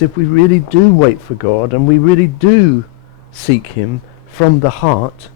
If we really do wait for God and we really do seek him from the heart,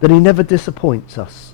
then he never disappoints us.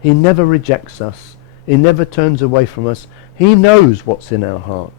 He never rejects us. He never turns away from us. He knows what's in our heart.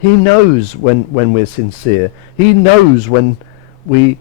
He knows when we're sincere. He knows when we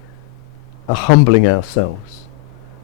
are humbling ourselves.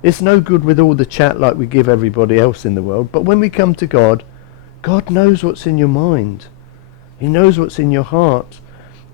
It's no good with all the chat like we give everybody else in the world, but when we come to God, God knows what's in your mind. He knows what's in your heart.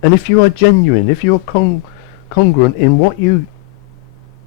And if you are genuine, if you're congruent in what you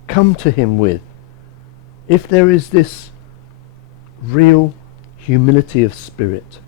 come to him with, if there is this real humility of spirit,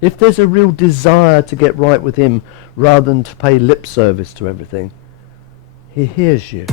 if there's a real desire to get right with him rather than to pay lip service to everything, he hears you.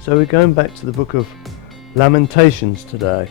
So we're going back to the book of Lamentations today.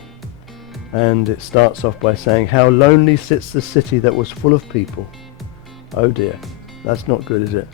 And it starts off by saying, how lonely sits the city that was full of people. Oh dear, that's not good, is it?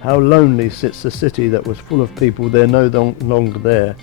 How lonely sits the city that was full of people, they're no longer there.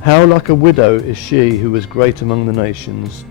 How like a widow is she who was great among the nations.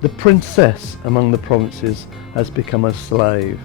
The princess among the provinces has become a slave.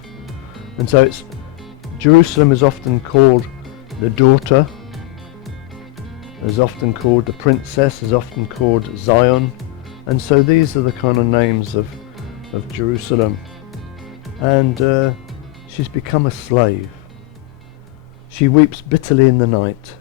And so Jerusalem is often called the daughter, is often called the princess, is often called Zion. And so these are the kind of names of Jerusalem. And she's become a slave. She weeps bitterly in the night.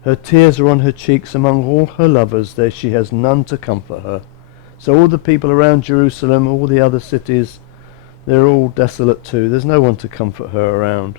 Her tears are on her cheeks. Among all her lovers there she has none to comfort her. So all the people around Jerusalem, all the other cities, they're all desolate too. There's no one to comfort her around.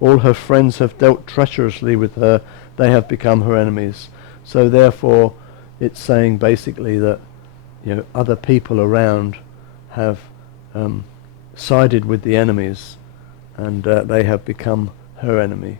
All her friends have dealt treacherously with her. They have become her enemies. So therefore it's saying basically that other people around have sided with the enemies, and they have become her enemy.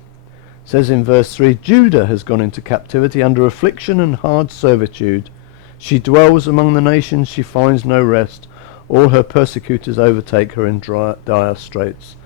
It says in verse 3, Judah has gone into captivity under affliction and hard servitude. She dwells among the nations, she finds no rest. All her persecutors overtake her in dire straits.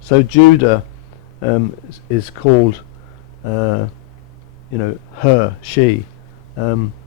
So Judah is called, her, she.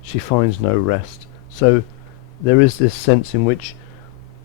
She finds no rest. So there is this sense in which,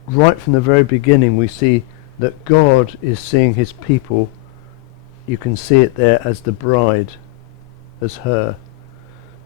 right from the very beginning, we see that God is seeing his people. You can see it there as the bride, as her.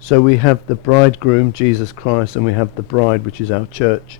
So we have the bridegroom, Jesus Christ, and we have the bride, which is our church.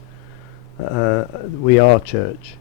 We are church.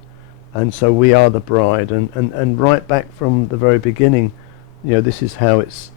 And so we are the bride. And right back from the very beginning, this is how it's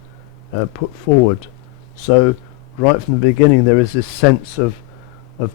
put forward. So right from the beginning, there is this sense of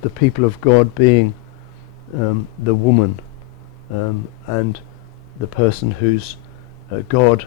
the people of God being the woman and the person whose God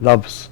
loves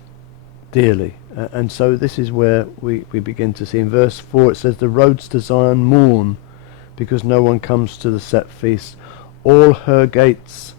dearly. And so this is where we begin to see. In verse 4 it says, the roads to Zion mourn because no one comes to the Sept feast. All her gates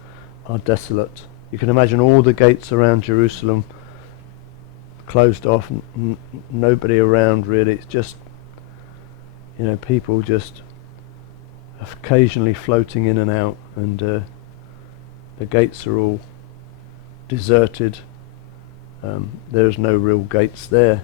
are desolate. You can imagine all the gates around Jerusalem closed off, nobody around really. It's just people just occasionally floating in and out, and the gates are all deserted. There's no real gates there.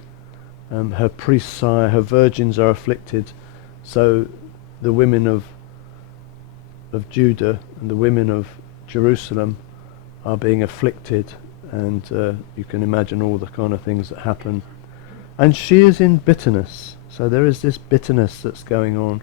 Her priests sigh, her virgins are afflicted. So the women of Judah and the women of Jerusalem are being afflicted, and you can imagine all the kind of things that happen. And she is in bitterness. So there is this bitterness that's going on.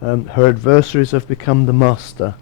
Her adversaries have become the master.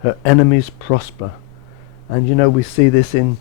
Her enemies prosper. And we see this in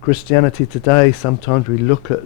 Christianity today. Sometimes we look at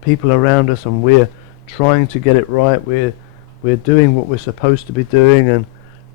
people around us and we're trying to get it right. We're doing what we're supposed to be doing,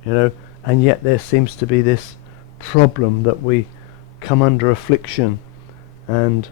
and yet there seems to be this problem that we come under affliction, and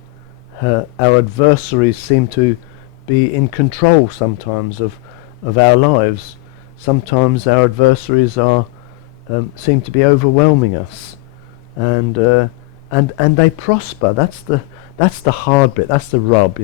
our adversaries seem to be in control sometimes of our lives. Sometimes our adversaries seem to be overwhelming us, and they prosper. That's the hard bit. That's the rub.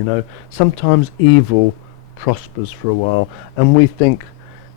Sometimes evil prospers for a while, and we think,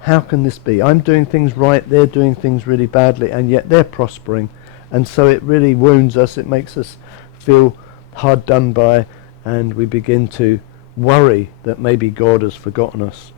how can this be? I'm doing things right, they're doing things really badly, and yet they're prospering. And so it really wounds us. It makes us feel hard done by, and we begin to worry that maybe God has forgotten us.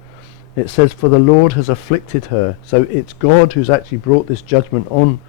It says, for the Lord has afflicted her. So it's God who's actually brought this judgment on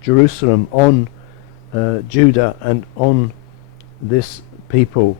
Jerusalem, on Judah, and on this people.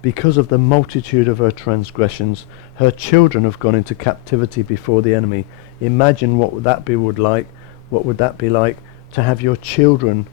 Because of the multitude of her transgressions, her children have gone into captivity before the enemy. Imagine what would that be like? What would that be like to have your children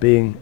being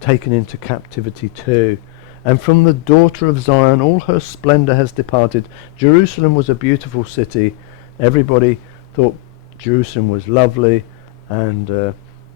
taken into captivity too? And from the daughter of Zion, all her splendor has departed. Jerusalem was a beautiful city. Everybody thought Jerusalem was lovely, and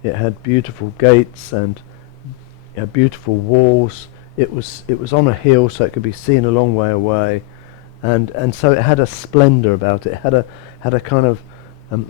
it had beautiful gates and beautiful walls. It was on a hill, so it could be seen a long way away, and so it had a splendor about it. It had a kind of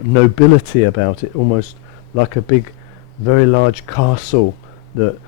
nobility about it, almost like a big, very large castle that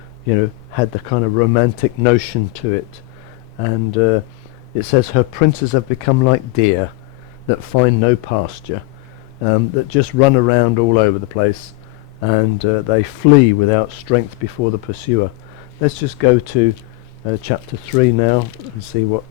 had the kind of romantic notion to it. And it says her princes have become like deer that find no pasture, that just run around all over the place, and they flee without strength before the pursuer. Let's just go to chapter 3 now and see what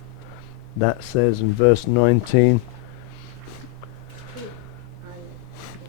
that says in verse 19.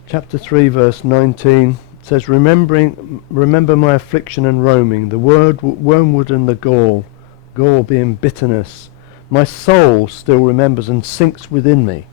Chapter 3 verse 19 says, remember my affliction and roaming, the wormwood and the gall being bitterness. My soul still remembers and sinks within me.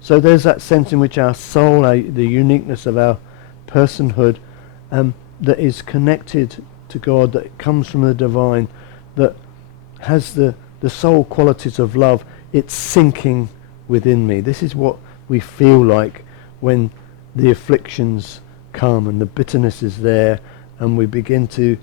So there's that sense in which our soul, the uniqueness of our personhood, that is connected to God, that comes from the divine, that has the soul qualities of love. It's sinking within me. This is what we feel like when the afflictions come and the bitterness is there, and we begin to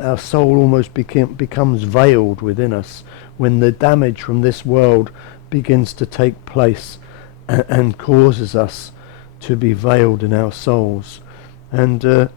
our soul almost becomes veiled within us when the damage from this world begins to take place and causes us to be veiled in our souls. And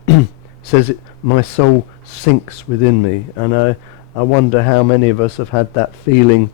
says my soul sinks within me, and I wonder how many of us have had that feeling.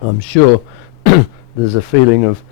I'm sure there's a feeling of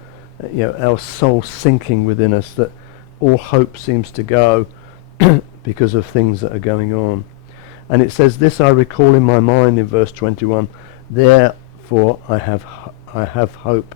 our soul sinking within us, that all hope seems to go because of things that are going on. And it says, this I recall in my mind in verse 21, therefore I have hope.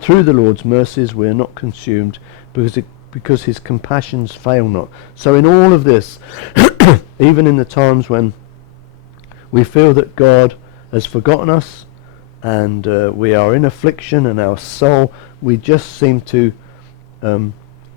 Through the Lord's mercies we are not consumed, because his compassions fail not. So in all of this, even in the times when we feel that God has forgotten us, and we are in affliction, and our soul, we just seem to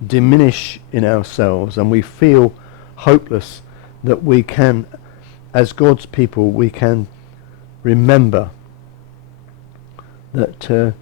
diminish in ourselves, and we feel hopeless, that we can, as God's people, we can remember that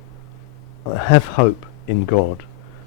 have hope in God,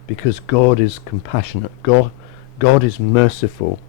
because God is compassionate. God is merciful,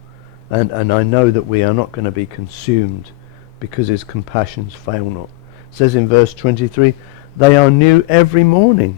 and I know that we are not going to be consumed, because his compassions fail not. It says in verse 23, they are new every morning.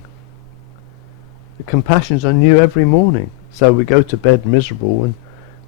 The compassions are new every morning. So we go to bed miserable, and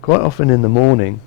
quite often in the morning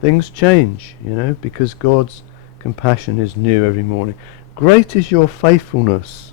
things change, because God's compassion is new every morning. Great is your faithfulness.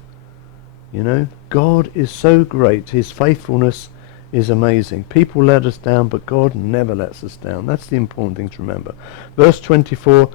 God is so great. His faithfulness is amazing. People let us down, but God never lets us down. That's the important thing to remember. Verse 24,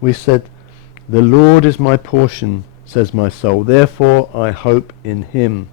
we said, the Lord is my portion, says my soul, therefore I hope in him.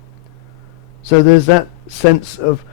So there's that sense of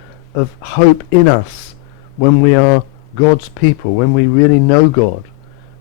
hope in us when we are God's people, when we really know God,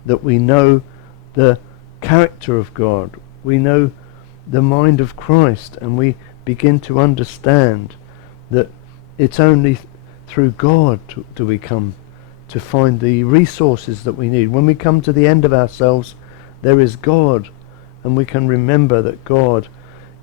that we know the character of God, we know the mind of Christ, and we begin to understand that it's only through God do we come to find the resources that we need. When we come to the end of ourselves, there is God, and we can remember that God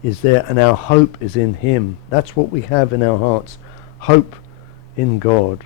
is there, and our hope is in him. That's what we have in our hearts, hope in God.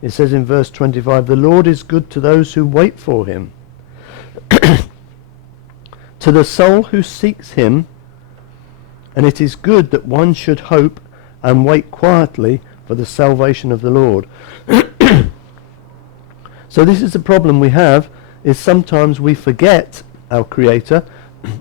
It says in verse 25, the Lord is good to those who wait for him, to the soul who seeks him, and it is good that one should hope and wait quietly for the salvation of the Lord. So this is the problem we have, is sometimes we forget our Creator.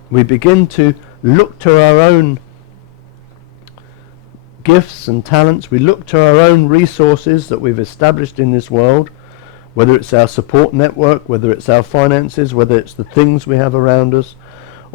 We begin to look to our own gifts and talents. We look to our own resources that we've established in this world, whether it's our support network, whether it's our finances, whether it's the things we have around us,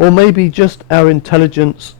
or maybe just our intelligence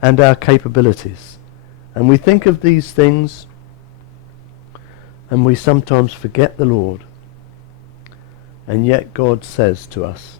and our capabilities. And we think of these things and we sometimes forget the Lord. And yet God says to us,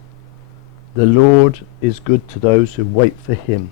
the Lord is good to those who wait for him,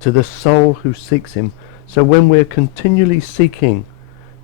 to the soul who seeks him. So when we're continually seeking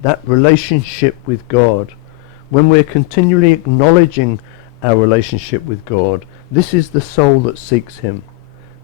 that relationship with God, when we're continually acknowledging our relationship with God, this is the soul that seeks him.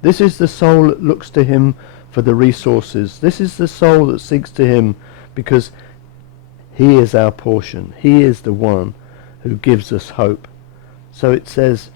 This is the soul that looks to him for the resources. This is the soul that seeks to him because he is our portion. He is the one who gives us hope. So it says,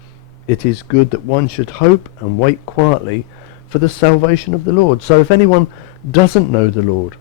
it is good that one should hope and wait quietly for the salvation of the Lord. So if anyone doesn't know the Lord,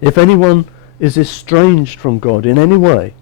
if anyone is estranged from God in any way,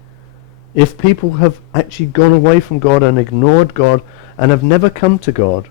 if people have actually gone away from God and ignored God and have never come to God,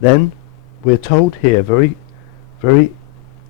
then we're told here very, very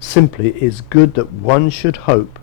simply, it is good that one should hope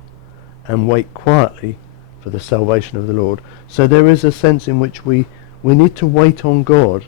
and wait quietly for the salvation of the Lord. So there is a sense in which we need to wait on God.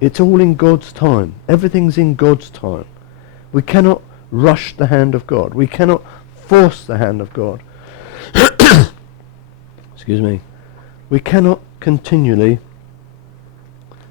It's all in God's time. Everything's in God's time. We cannot rush the hand of God. We cannot force the hand of God. Excuse me. We cannot continually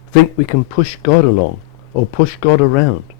think we can push God along or push God around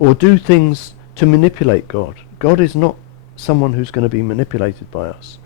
or do things to manipulate God. God is not someone who's going to be manipulated by us.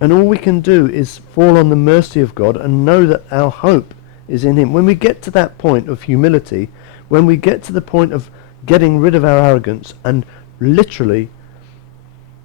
And all we can do is fall on the mercy of God and know that our hope is in him. When we get to that point of humility, when we get to the point of getting rid of our arrogance and literally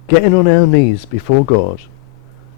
getting on our knees before God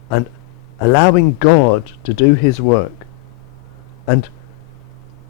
and allowing God to do his work and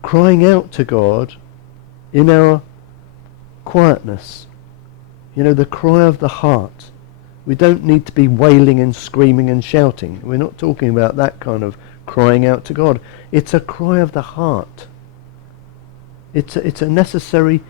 crying out to God in our quietness, the cry of the heart. We don't need to be wailing and screaming and shouting. We're not talking about that kind of crying out to God. It's a cry of the heart. It's a necessary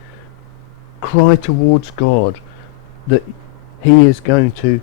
cry towards God that he is going to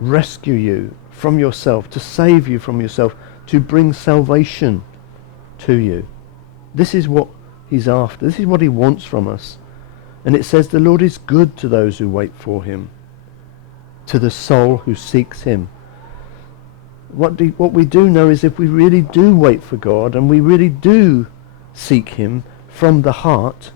rescue you from yourself, to save you from yourself, to bring salvation to you. This is what he's after. This is what he wants from us. And it says the Lord is good to those who wait for him, to the soul who seeks him. What we do know is if we really do wait for God and we really do seek him from the heart,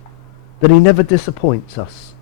then he never disappoints us.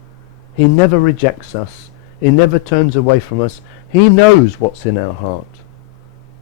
He never rejects us. He never turns away from us. He knows what's in our heart.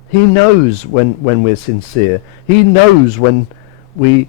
He knows when we're sincere. He knows when we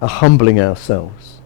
are humbling ourselves.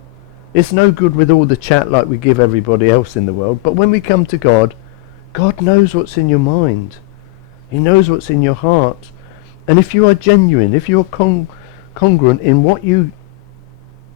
It's no good with all the chat like we give everybody else in the world, but when we come to God, God knows what's in your mind. He knows what's in your heart. And if you are genuine, if you are congruent in what you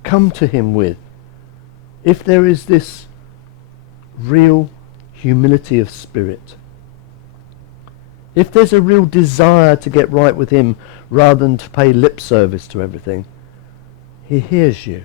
come to him with, if there is this real humility of spirit, if there's a real desire to get right with him rather than to pay lip service to everything, he hears you.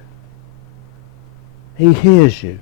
He hears you.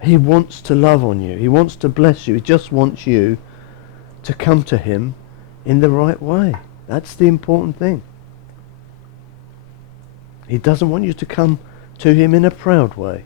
He wants to love on you. He wants to bless you. He just wants you to come to him in the right way. That's the important thing. He doesn't want you to come to him in a proud way.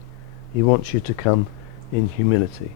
He wants you to come in humility.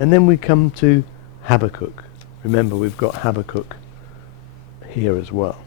And then we come to Habakkuk. Remember, we've got Habakkuk here as well.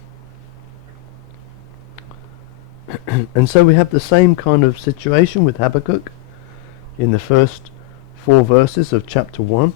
And so we have the same kind of situation with Habakkuk in the first 4 verses of chapter 1.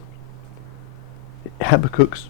Habakkuk's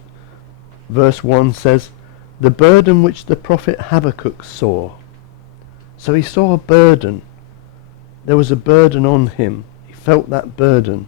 verse 1 says, the burden which the prophet Habakkuk saw. So he saw a burden. There was a burden on him. He felt that burden.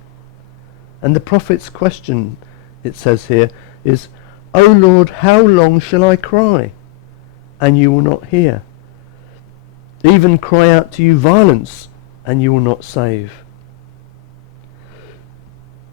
And the prophet's question, it says here, is, O Lord, how long shall I cry, and you will not hear? Even cry out to you violence, and you will not save.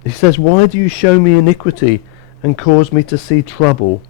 He says, why do you show me iniquity and cause me to see trouble?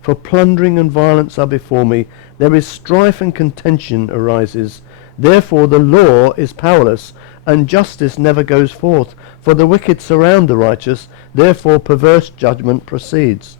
For plundering and violence are before me. There is strife and contention arises. Therefore the law is powerless, and justice never goes forth. For the wicked surround the righteous. Therefore perverse judgment proceeds.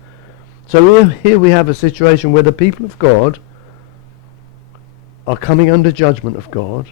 So here we have a situation where the people of God are coming under judgment of God.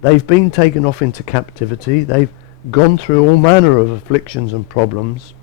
They've been taken off into captivity. They've gone through all manner of afflictions and problems.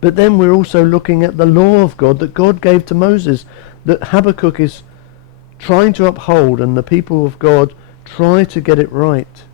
But then we're also looking at the law of God that God gave to Moses, that Habakkuk is trying to uphold, and the people of God try to get it right.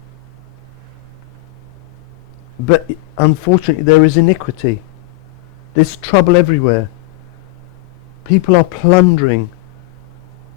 But unfortunately there is iniquity. There's trouble everywhere. People are plundering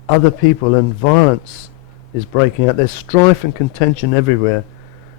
other people and violence is breaking out. There's strife and contention everywhere.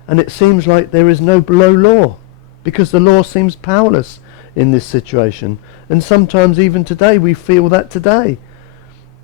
And it seems like there is no law, because the law seems powerless in this situation. And sometimes even today we feel that today,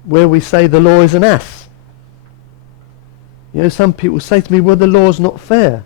where we say the law is an ass. You know, some people say to me, well, the law's not fair.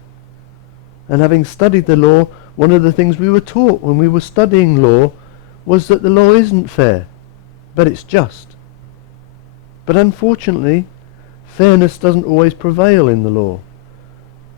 And having studied the law, one of the things we were taught when we were studying law was that the law isn't fair, but it's just. But unfortunately, fairness doesn't always prevail in the law.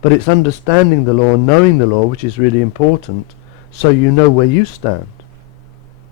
But it's understanding the law and knowing the law which is really important, so you know where you stand.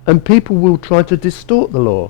And people will try to distort the law.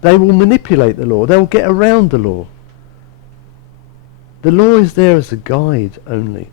They will manipulate the law. They'll get around the law. The law is there as a guide only.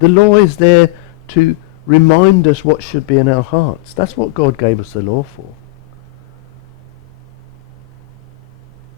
The law is there to remind us what should be in our hearts. That's what God gave us the law for.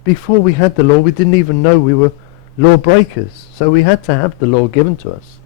Before we had the law, we didn't even know we were lawbreakers. So we had to have the law given to us.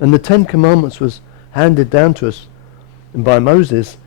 And the 10 Commandments was handed down to us by Moses.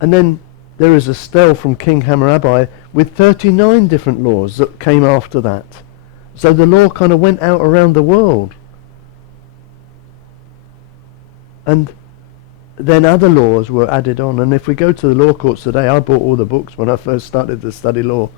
And then there is a stele from King Hammurabi with 39 different laws that came after that. So the law kind of went out around the world. And then other laws were added on. And if we go to the law courts today, I bought all the books when I first started to study law.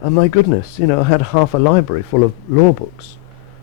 And my goodness, you know, I had half a library full of law books.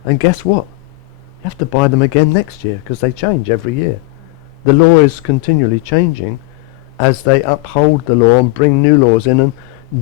And guess what? You have to buy them again next year because they change every year. The law is continually changing as they uphold the law and bring new laws in, and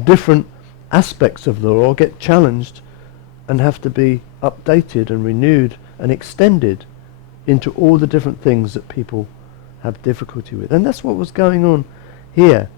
different aspects of the law get challenged and have to be updated and renewed and extended into all the different things that people have difficulty with. And that's what was going on here.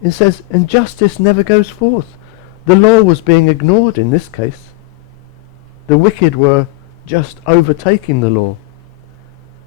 It says, and justice never goes forth. The law was being ignored in this case. The wicked were just overtaking the law.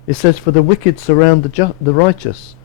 It says, for the wicked surround the righteous.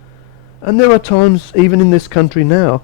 And there are times, even in this country now,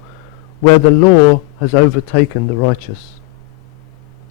where the law has overtaken the righteous.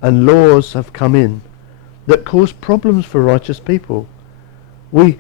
And laws have come in that cause problems for righteous people. We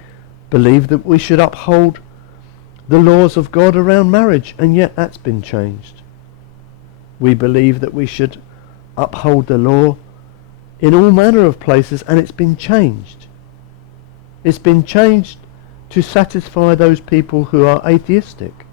believe that we should uphold the laws of God around marriage, and yet that's been changed. We believe that we should uphold the law in all manner of places, and it's been changed. It's been changed to satisfy those people who are atheistic.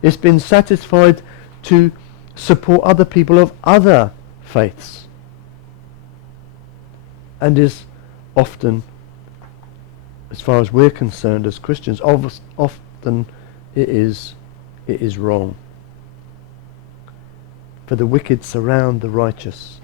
It's been satisfied to support other people of other faiths, and is often, as far as we're concerned as Christians, often it is wrong. For the wicked surround the righteous.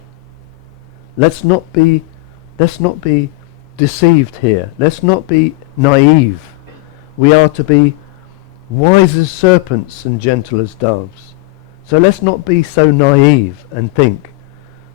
Let's not be deceived here. Let's not be naive. We are to be wise as serpents and gentle as doves. So let's not be so naive and think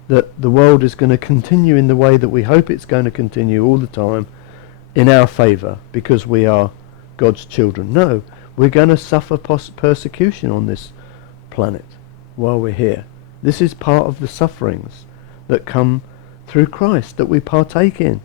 that the world is going to continue in the way that we hope it's going to continue all the time in our favour because we are God's children. No, we're going to suffer persecution on this planet while we're here. This is part of the sufferings that come through Christ that we partake in.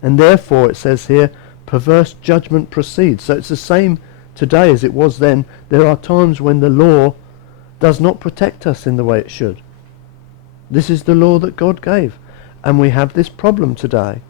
And therefore it says here, perverse judgment proceeds. So it's the same today as it was then. There are times when the law does not protect us in the way it should. This is the law that God gave. And we have this problem today.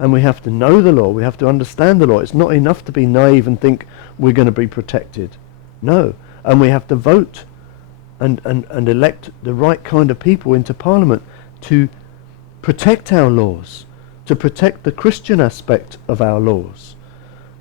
And we have to know the law. We have to understand the law. It's not enough to be naive and think we're going to be protected. No. And we have to vote and elect the right kind of people into Parliament to protect our laws, to protect the Christian aspect of our laws.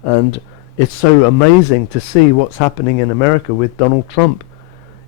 And it's so amazing to see what's happening in America with Donald Trump,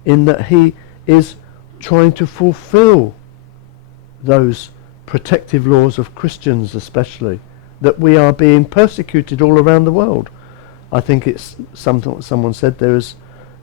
in that he is trying to fulfill those protective laws of Christians especially, that we are being persecuted all around the world. I think it's something someone said there is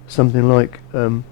something like I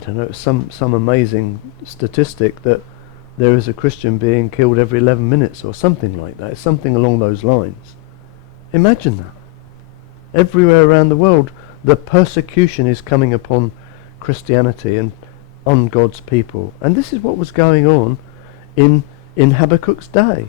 don't know, some amazing statistic that there is a Christian being killed every 11 minutes or something like that. It's something along those lines. Imagine that. Everywhere around the world, the persecution is coming upon Christianity and on God's people. And this is what was going on in Habakkuk's day.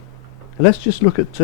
Let's just look at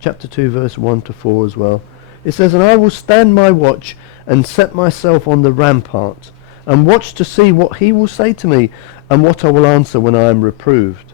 chapter 2, verse 1 to 4 as well. It says, "And I will stand my watch and set myself on the rampart, and watch to see what he will say to me, and what I will answer when I am reproved."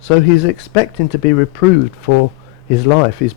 So he's expecting to be reproved for his life. He's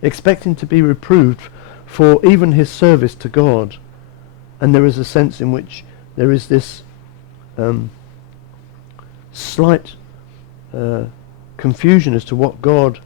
expecting to be reproved for even his service to God. And there is a sense in which there is this slight confusion as to what God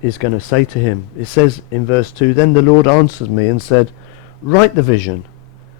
is going to say to him. It says in verse 2, "Then the Lord answered me and said, Write the vision,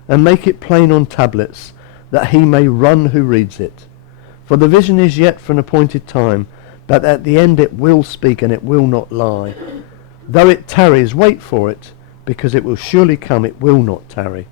and make it plain on tablets, that he may run who reads it. For the vision is yet for an appointed time, but at the end it will speak, and it will not lie. Though it tarries, wait for it, because it will surely come, it will not tarry.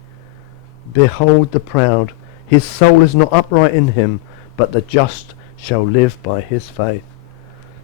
Behold the proud, his soul is not upright in him, but the just shall live by his faith."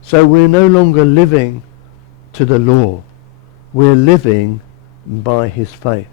So we're no longer living to the law. We're living by his faith.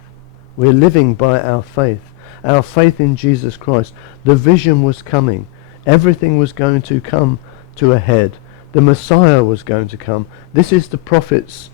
We're living by our faith in Jesus Christ. The vision was coming. Everything was going to come to a head. The Messiah was going to come. This is the prophet's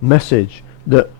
message, that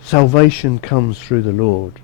salvation comes through the Lord.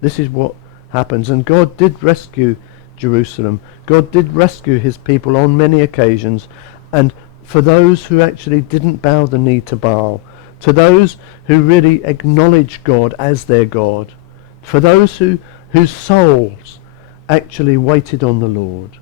This is what happens. And God did rescue Jerusalem. God did rescue his people on many occasions. And for those who actually didn't bow the knee to Baal, to those who really acknowledge God as their God, for those whose souls actually waited on the Lord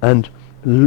and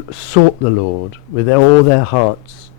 sought the Lord with all their hearts,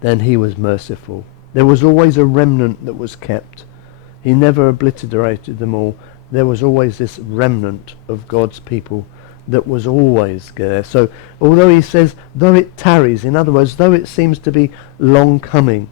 then he was merciful. There was always a remnant that was kept. He never obliterated them all. There was always this remnant of God's people that was always there. So although he says, though it tarries, in other words, though it seems to be long coming,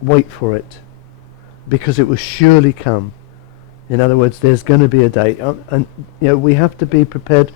wait for it, because it will surely come. In other words, there's going to be a day, and we have to be prepared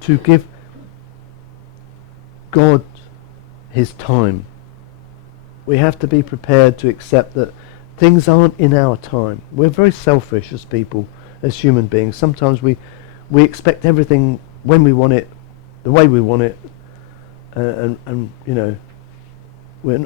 to give God his time. We have to be prepared to accept that things aren't in our time. We're very selfish as people, as human beings. Sometimes we expect everything when we want it, the way we want it, and we're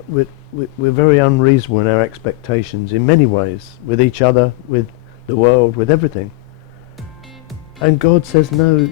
very unreasonable in our expectations in many ways, with each other, with the world, with everything. And God says, no,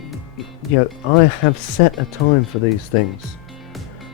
I have set a time for these things.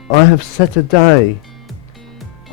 I have set a day.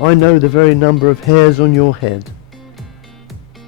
I know the very number of hairs on your head.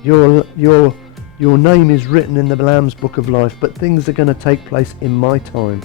Your name is written in the Lamb's Book of Life, but things are going to take place in my time.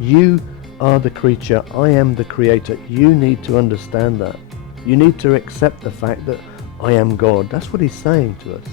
You are the creature. I am the creator. You need to understand that. You need to accept the fact that I am God. That's what he's saying to us.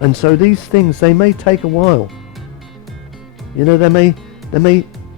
And so these things, they may take a while. There may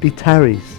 be tarries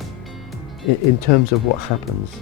in terms of what happens,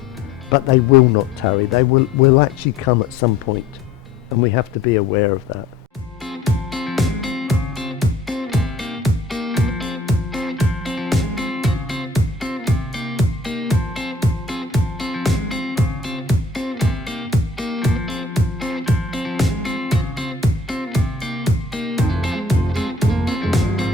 but they will not tarry. They will actually come at some point, and we have to be aware of that.